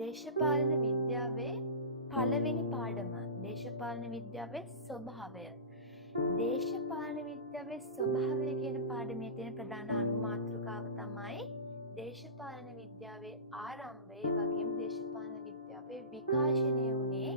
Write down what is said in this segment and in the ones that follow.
දේශපාලන විද්‍යාවේ පළවෙනි පාඩම දේශපාලන විද්‍යාවේ ස්වභාවය. දේශපාලන විද්‍යාවේ ස්වභාවය කියන පාඩමේ තියෙන ප්‍රධාන අනුමාතෘකාව තමයි දේශපාලන විද්‍යාවේ ආරම්භය වගේම දේශපාලන විද්‍යාවේ විකාශනය වුණේ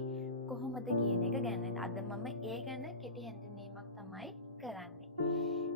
කොහොමද කියන එක ගැන. අද මම ඒ ගැන කෙටි හැඳින්වීමක් තමයි කරන්නේ.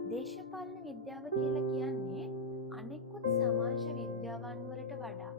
දේශපාලන විද්‍යාව කියලා කියන්නේ අනෙකුත් සමාජ විද්‍යාවන් වලට වඩා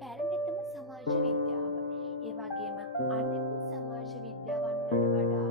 පැරණිතම සමාජ විද්‍යාව. ඒ වගේම අනෙකුත් සමාජ විද්‍යාවන් වලට වඩා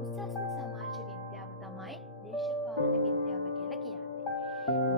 උසස්ම සමාජ විද්‍යාව තමයි දේශපාලන විද්‍යාව කියලා කියන්නේ.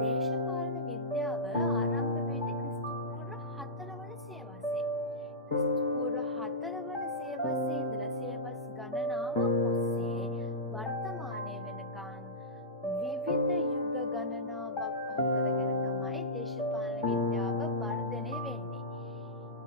දේශපාලන විද්‍යාව ආරම්භ වෙන්නේ ක්‍රිස්තු පූර්ව 4 වන සියවසේ. ක්‍රිස්තු පූර්ව 4 වන සියවසේ ඉඳලා සියවස් ගණනාවක් ඔස්සේ වර්තමානයේ වෙනකන් විවිධ යුග ගණනාවක් පහු කරගෙන තමයි දේශපාලන විද්‍යාව වර්ධනය වෙන්නේ.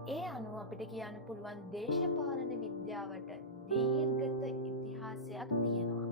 ඒ අනුව අපිට කියන්න පුළුවන් දේශපාලන විද්‍යාවට දීර්ඝත ඉතිහාසයක් තියෙනවා.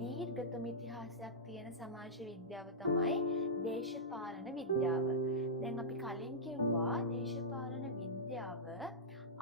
දීර්ඝතම ඉතිහාසයක් තියෙන සමාජ විද්‍යාව තමයි දේශපාලන විද්‍යාව. දැන් අපි කලින් කිව්වා දේශපාලන විද්‍යාව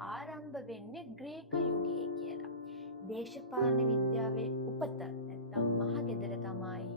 ආරම්භ වෙන්නේ ග්‍රීක යුගයේ කියලා. දේශපාලන විද්‍යාවේ උපත නැත්නම් මහගෙදර තමයි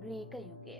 ග්‍රීක යුගය.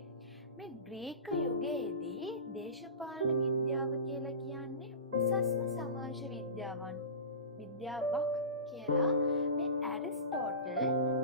මේ ග්‍රීක යුගයේදී දේශපාලන විද්‍යාව කියලා කියන්නේ උසස්ම සමාජ විද්‍යාවක් කියලා මේ ඇරිස්ටෝටල්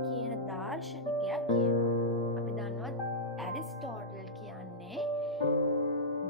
කියන දාර්ශනිකයා කියනවා. අපි දන්නවා ඇරිස්ටෝටල් කියන්නේ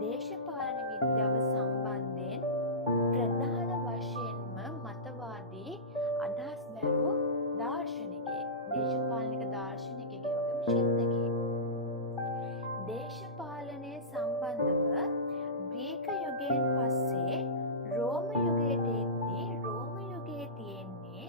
දේශපාලන විද්‍යාව සම්බන්ධයෙන් ප්‍රධාන වශයෙන්ම මතවාදී අදහස් දරුවෝ දාර්ශනිකයෙක්. දේශපාලනික දාර්ශනිකයෙක් වගේම චින්තකයෙක්. දේශපාලනය සම්බන්ධව ග්‍රීක යුගයෙන් පස්සේ රෝම යුගයට එද්දී රෝම යුගයේ තියෙන්නේ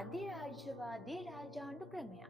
අධිරාජ්‍යවාදී රාජාණ්ඩු ක්‍රමයක්.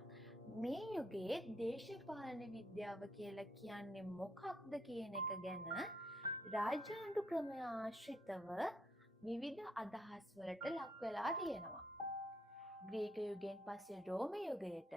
මේ යුගයේ දේශපාලන විද්‍යාව කියලා කියන්නේ මොකක්ද කියන එක ගැන රාජාණ්ඩු ක්‍රමය ආශ්‍රිතව විවිධ අදහස් වලට ලක් වෙලා තියෙනවා. ග්‍රීක යුගයෙන් පස්සේ රෝම යුගයට,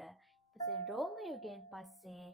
ඊපස්සේ රෝම යුගයෙන් පස්සේ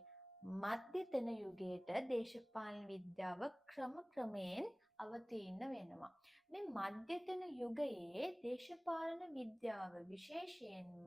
මධ්‍යතන යුගයට දේශපාලන විද්‍යාව ක්‍රමයෙන් අවතීර්ණ වෙනවා. මේ මධ්‍යතන යුගයේ දේශපාලන විද්‍යාව විශේෂයෙන්ම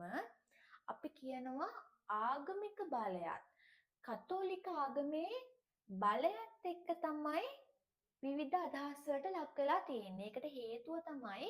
අපි කියනවා ආගමික බලයත් කතෝලික ආගමේ බලයත් එක්ක තමයි විවිධ අදහස් වලට ලක් වෙලා තියෙන්නේ. ඒකට හේතුව තමයි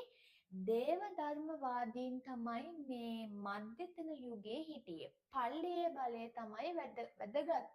දේව ධර්මවාදීන් තමයි මේ මධ්‍යතන යුගයේ හිටියේ. පල්ලියේ බලය තමයි වැදගත්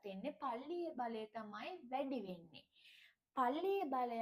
වෙන්නේ. පල්ලියේ බලය තමයි වැඩි වෙන්නේ. පල්ලියේ බලය